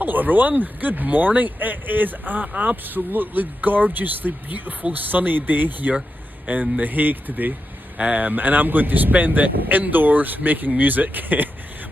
Hello everyone, good morning. It is an absolutely gorgeously beautiful sunny day here in The Hague today, and I'm going to spend it indoors making music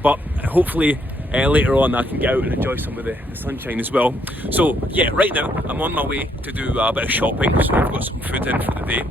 but hopefully later on I can get out and enjoy some of the sunshine as well. So yeah, right now I'm on my way to do a bit of shopping, so I've got some food in for the day,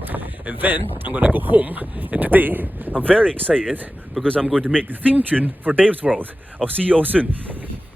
and then I'm going to go home. And today I'm very excited because I'm going to make the theme tune for Dave's World. I'll see you all soon.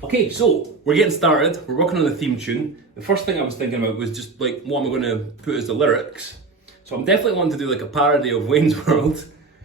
Okay, so we're getting started. We're working on the theme tune. The first thing I was thinking about was just like what am I going to put as the lyrics. So I'm definitely wanting to do like a parody of Wayne's World.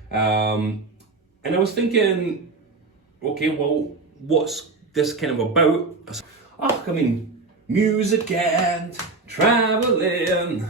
And I was thinking, okay, well, what's this kind of about? Oh, I mean, music and traveling. It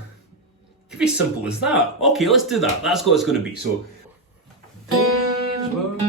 could be as simple as that. Okay, let's do that. That's what it's going to be. So, Dave's World.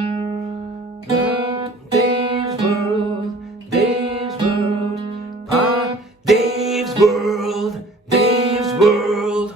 Dave's World,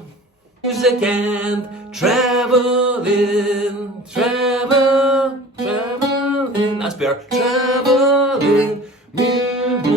music and traveling, traveling, that's better, traveling, Dave's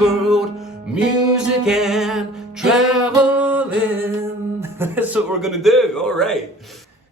World, music and traveling. That's what we're gonna do, alright.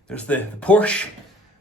There's the Porsche,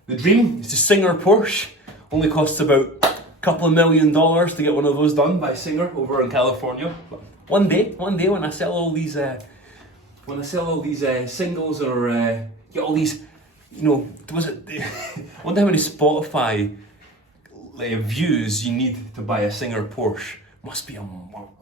the dream is to Singer Porsche, only costs about $2 million to get one of those done by Singer over in California. But one day when I sell all these, singles or get all these, you know, was it? I wonder how many Spotify views you need to buy a Singer Porsche. Must be a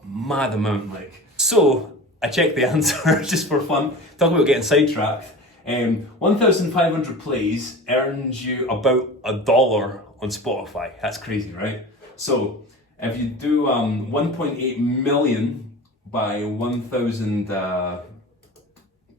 mad amount, like. So I checked the answer just for fun. Talk about getting sidetracked. 1,500 plays earns you about $1 on Spotify. That's crazy, right? So if you do 1.8 million by 1,000, by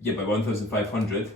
1,500,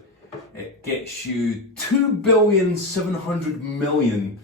it gets you 2,700,000,000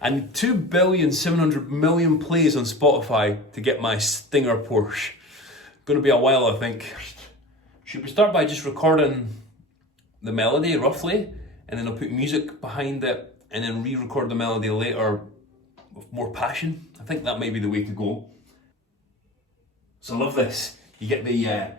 and 2,700,000,000 plays on Spotify to get my Stinger Porsche. Gonna be a while, I think. Should we start by just recording the melody roughly, and then I'll put music behind it, and then re-record the melody later with more passion? I think that might be the way to go. So I love this. You get the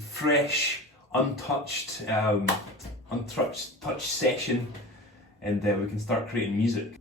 fresh, untouched session, and we can start creating music.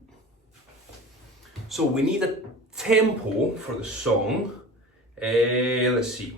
So we need a tempo for the song. Let's see.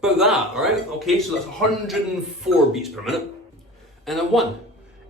About that, alright? Okay, so that's 104 beats per minute. And a 1,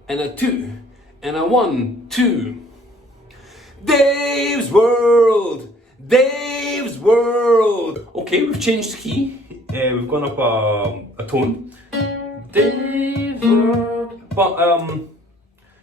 and a 2, and a 1, 2. Dave's World! Dave's World! Okay, we've changed key. We've gone up a tone. Dave's World. But,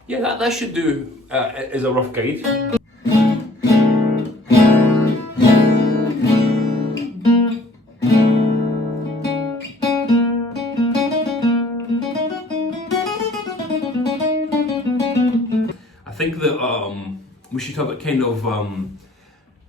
yeah, that should do as a rough guide. I think that we should have it kind of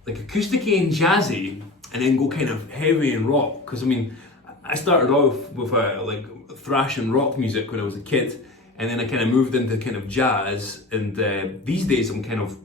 like acoustic-y and jazzy, and then go kind of heavy and rock. Because I mean, I started off with like thrash and rock music when I was a kid, and then I kind of moved into kind of jazz, and these days I'm kind of a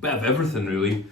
bit of everything really.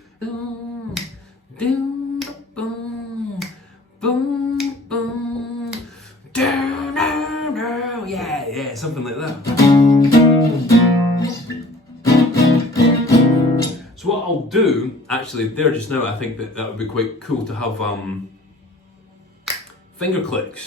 Yeah, something like that. So what I'll do, actually, there just now, I think that would be quite cool to have finger clicks.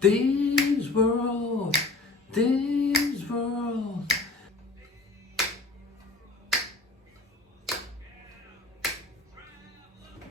Dave's World, Dave's World.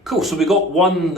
Cool, so we got one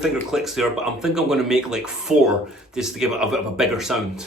finger clicks there, but I think I'm going to make like 4 just to give it a bit of a bigger sound.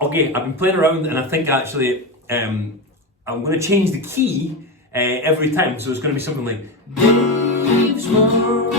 Okay, I've been playing around, and I think actually I'm going to change the key every time, so it's going to be something like Dave's World,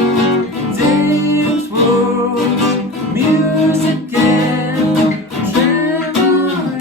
Dave's World, music and traveling.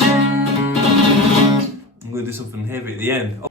I'm going to do something heavy at the end.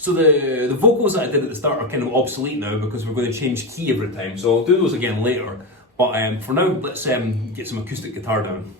So the vocals that I did at the start are kind of obsolete now because we're going to change key every time. So I'll do those again later. But for now, let's get some acoustic guitar down.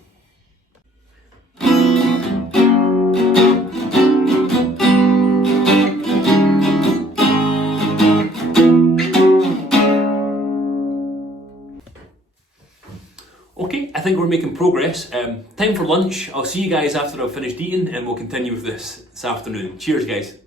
Okay, I think we're making progress. Time for lunch. I'll see you guys after I've finished eating and we'll continue with this afternoon. Cheers, guys.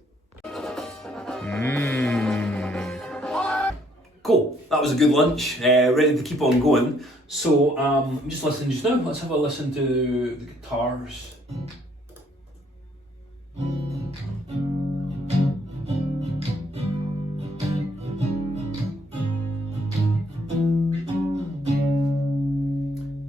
Cool, that was a good lunch. Ready to keep on going. So I'm just listening just now. Let's have a listen to the guitars.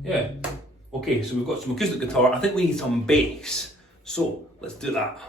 Yeah, okay, so we've got some acoustic guitar. I think we need some bass. So let's do that.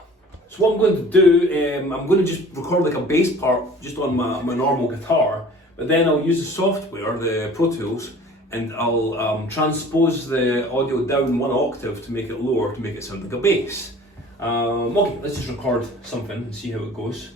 So what I'm going to do, I'm going to just record like a bass part just on my normal guitar, but then I'll use the software, the Pro Tools, and I'll transpose the audio down one octave to make it lower, to make it sound like a bass. Okay, let's just record something and see how it goes.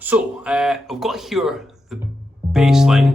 So, I've got here the bass line,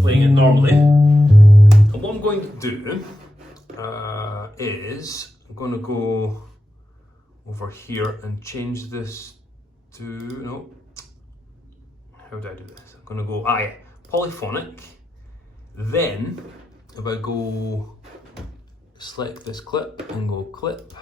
playing it normally, and what I'm going to do is, I'm going to go over here and change this to, no, how do I do this? I'm going to go, polyphonic, then if I go, select this clip and go clip,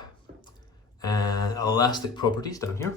and elastic properties down here.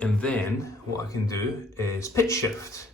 And then what I can do is pitch shift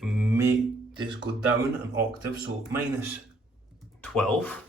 and make this go down an octave, so minus 12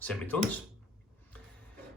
semitones.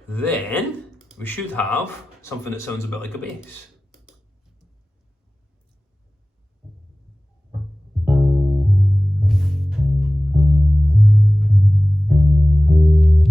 Then we should have something that sounds a bit like a bass.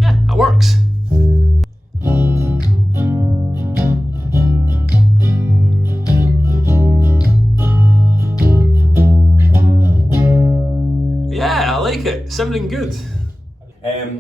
Yeah, that works. Sounding good.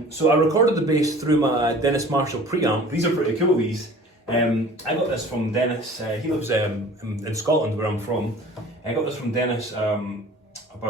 So I recorded the bass through my Dennis Marshall preamp. These are pretty cool, these. I got this from Dennis. He lives in Scotland, where I'm from. I got this from Dennis about, I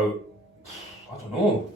don't know,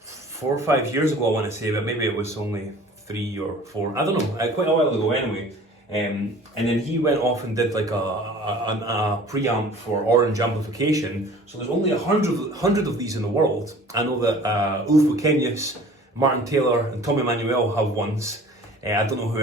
4 or 5 years ago, I want to say, but maybe it was only 3 or 4. I don't know, quite a while ago anyway. And then he went off and did like a preamp for orange amplification. So there's only 100 of these in the world. I know that Ulf Wikenius, Martin Taylor, and Tommy Manuel have ones. I don't know who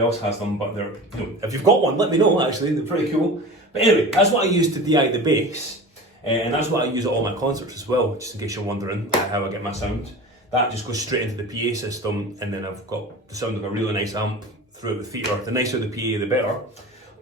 else has them, but they're, if you've got one, let me know. Actually, they're pretty cool. But anyway, that's what I use to DI the bass, and that's what I use at all my concerts as well. Just in case you're wondering how I get my sound, that just goes straight into the PA system, and then I've got the sound of a really nice amp throughout the theatre. The nicer the PA, the better.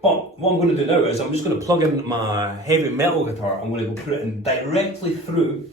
But what I'm going to do now is I'm just going to plug in my heavy metal guitar. I'm going to go put it in directly through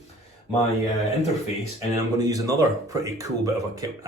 my interface, and then I'm going to use another pretty cool bit of a kit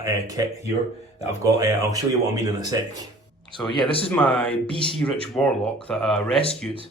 here that I've got. I'll show you what I mean in a sec. So yeah, this is my BC Rich Warlock that I rescued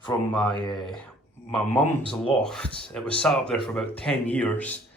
from my mum's loft. It was sat up there for about 10 years,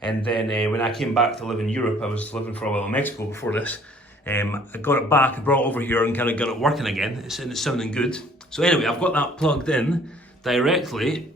and then when I came back to live in Europe, I was living for a while in Mexico before this. I got it back, I brought it over here and kind of got it working again. It's sounding good. So anyway, I've got that plugged in directly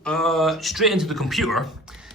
straight into the computer,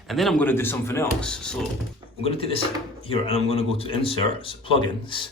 and then I'm going to do something else. So I'm going to take this here and I'm going to go to Inserts, Plugins,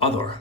Other,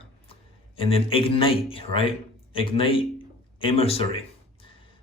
and then Ignite, right? Ignite Emissary.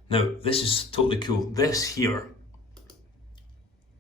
Now this is totally cool. This here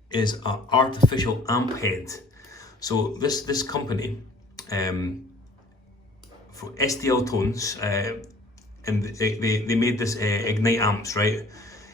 is an artificial amp head. So this company, for STL Tones, and they made this Ignite amps, right?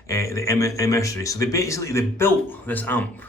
The Emissary. So they built this amp.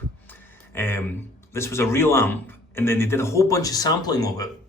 This was a real amp, and then they did a whole bunch of sampling of it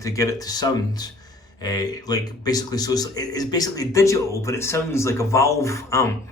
to get it to sound like basically. So it's basically digital, but it sounds like a Valve amp,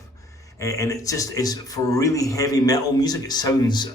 and it just is for really heavy metal music. It sounds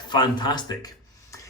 fantastic.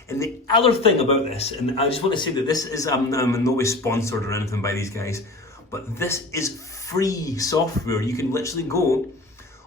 And the other thing about this, and I just want to say that this is, I'm in no way sponsored or anything by these guys, but this is free software. You can literally go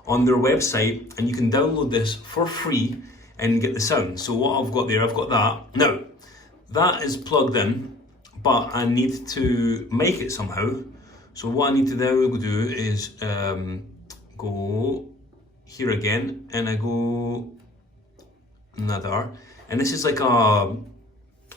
on their website and you can download this for free and get the sound. So what I've got there, I've got that. Now, that is plugged in, but I need to mic it somehow. So what I need to now do is go here again, and I go another, and this is like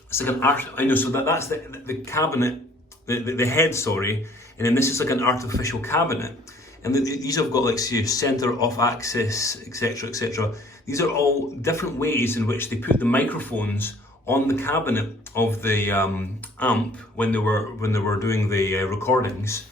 it's like an art. I know. So that's the cabinet, the head. Sorry, and then this is like an artificial cabinet, and these have got like say center off axis, etc., etc. These are all different ways in which they put the microphones on the cabinet of the amp when they were doing the recordings.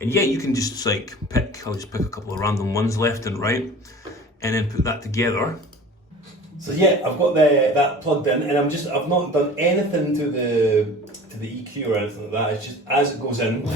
And yeah, you can just like pick. I'll just pick a couple of random ones left and right, and then put that together. So yeah, I've got that plugged in, and I've not done anything to the EQ or anything like that. It's just as it goes in.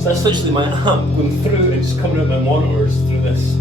So that's literally my amp going through and just coming out my monitors through this.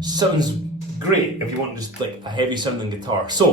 Sounds great if you want just like a heavy sounding guitar. So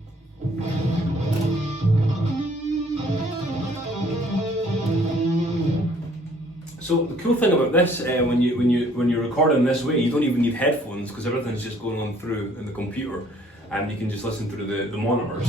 the cool thing about this, when you're recording this way, you don't even need headphones because everything's just going on through in the computer, and you can just listen through the monitors.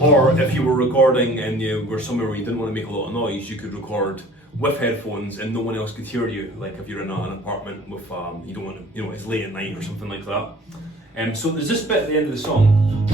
Or if you were recording and you were somewhere where you didn't want to make a lot of noise, you could record with headphones and no one else could hear you. Like if you're in an apartment with you don't want to, it's late at night or something like that. So there's this bit at the end of the song.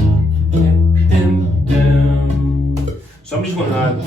So I'm just going to add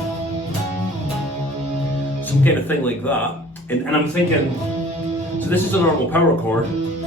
some kind of thing like that, and I'm thinking, so this is a normal power chord, and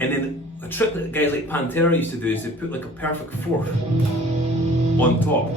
then a trick that guys like Pantera used to do is they put like a perfect fourth on top.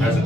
As it,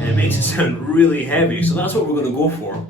and it makes it sound really heavy, so that's what we're going to go for.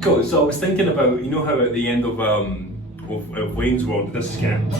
Cool. So I was thinking about, how at the end of Wayne's World, this is kind of,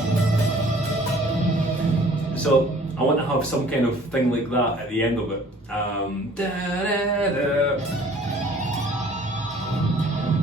so I want to have some kind of thing like that at the end of it.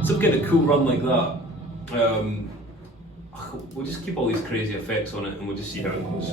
Some kind of cool run like that. We'll just keep all these crazy effects on it and we'll just see how it goes.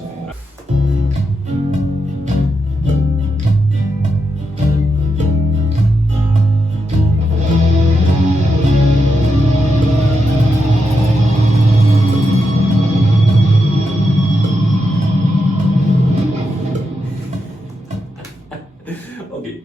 Okay,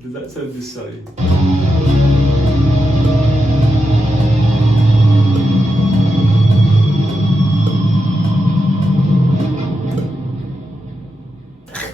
does that sound just silly?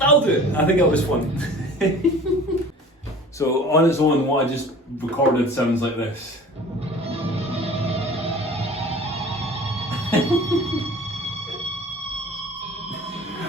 I'll do it. I think that was fun. So on its own, what I just recorded sounds like this.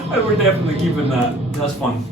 And we're definitely keeping that. That's fun.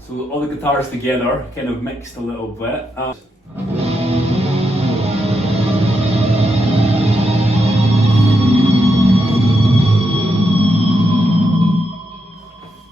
So all the guitars together, kind of mixed a little bit.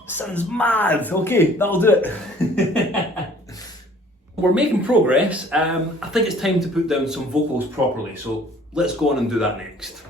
Sounds mad. Okay, that'll do it. We're making progress. I think it's time to put down some vocals properly. So let's go on and do that next.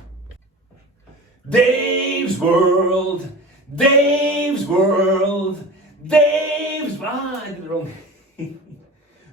Dave's World, Dave's World, Dave's... I did it wrong.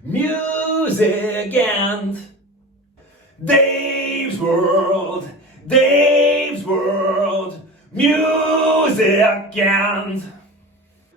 Music and Dave's World, Dave's World, music and...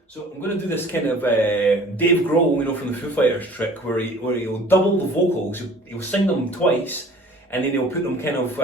So I'm going to do this kind of Dave Grohl, from the Foo Fighters trick, where he'll double the vocals, he'll sing them twice, and then he'll put them kind of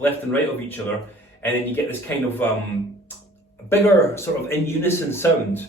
left and right of each other, and then you get this kind of bigger sort of in unison sound.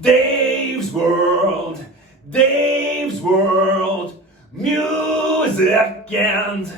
Dave's World, Dave's World, music and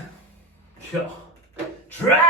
traveling.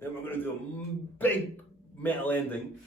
Then we're going to do a big metal ending.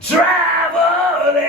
Traveling.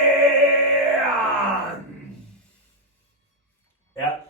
Yeah,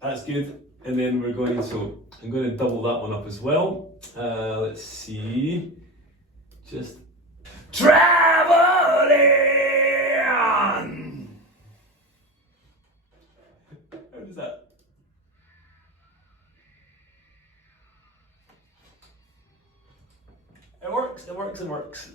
that's good. And then we're going, so I'm going to double that one up as well. Let's see. Just traveling. How does that? It works, it works, it works.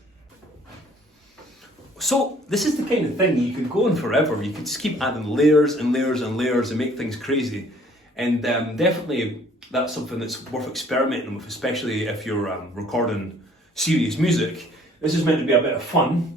So this is the kind of thing you could go on forever. You could just keep adding layers and layers and layers and make things crazy. And definitely that's something that's worth experimenting with, especially if you're recording serious music. This is meant to be a bit of fun,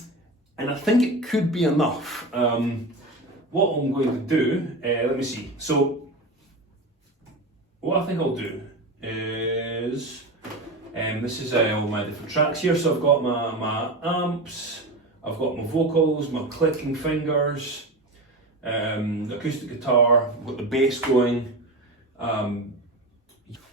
and I think it could be enough. What I'm going to do, let me see. So what I think I'll do is, this is all my different tracks here. So I've got my amps, I've got my vocals, my clicking fingers, the acoustic guitar, I've got the bass going.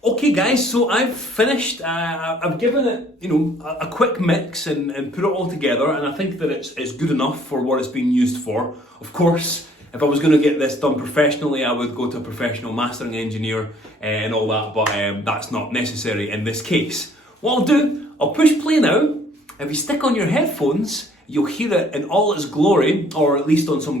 Okay guys, so I've finished. I've given it, a quick mix and put it all together, and I think that it's good enough for what it's being used for. Of course, if I was going to get this done professionally, I would go to a professional mastering engineer and all that, but that's not necessary in this case. What I'll do, I'll push play now. If you stick on your headphones, you'll hear it in all its glory, or at least on some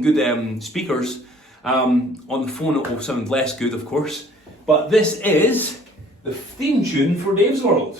good speakers. On the phone it will sound less good, of course. But this is the theme tune for Dave's World.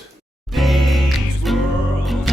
Dave's World,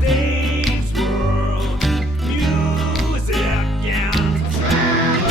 Dave's World, music and traveling.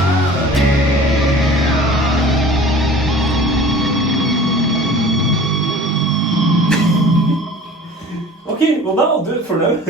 Okay, well that'll do it for now.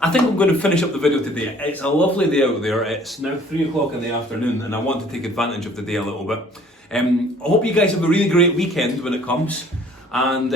I think I'm going to finish up the video today. It's a lovely day out there. It's now 3 o'clock in the afternoon and I want to take advantage of the day a little bit. I hope you guys have a really great weekend when it comes, and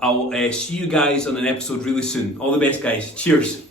I'll see you guys on an episode really soon. All the best guys. Cheers.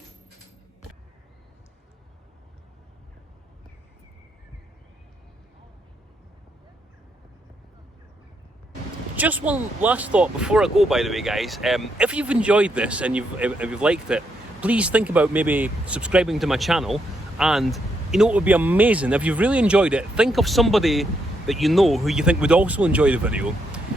Just one last thought before I go, by the way guys. If you've enjoyed this and if you've liked it, please think about maybe subscribing to my channel, and it would be amazing if you've really enjoyed it. Think of somebody that you know who you think would also enjoy the video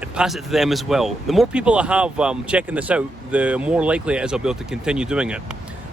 and pass it to them as well. The more people I have checking this out, the more likely it is I'll be able to continue doing it.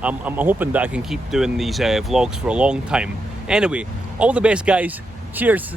I'm hoping that I can keep doing these vlogs for a long time. Anyway, all the best guys. Cheers.